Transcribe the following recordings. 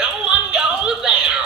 No one goes there.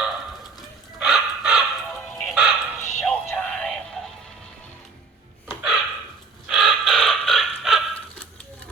It's showtime.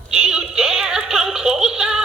Do you dare come closer?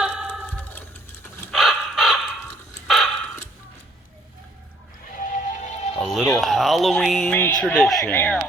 A little Halloween tradition. Right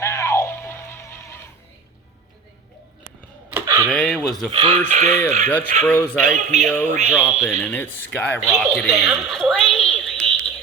now. Today was the first day of Dutch Bros IPO dropping, and it's skyrocketing. Damn crazy.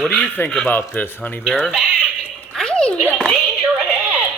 What do you think about this, Honeybear? I didn't There's know. danger ahead.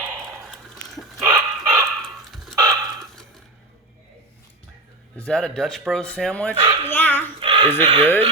Is that a Dutch Bros sandwich? Yeah. Is it good?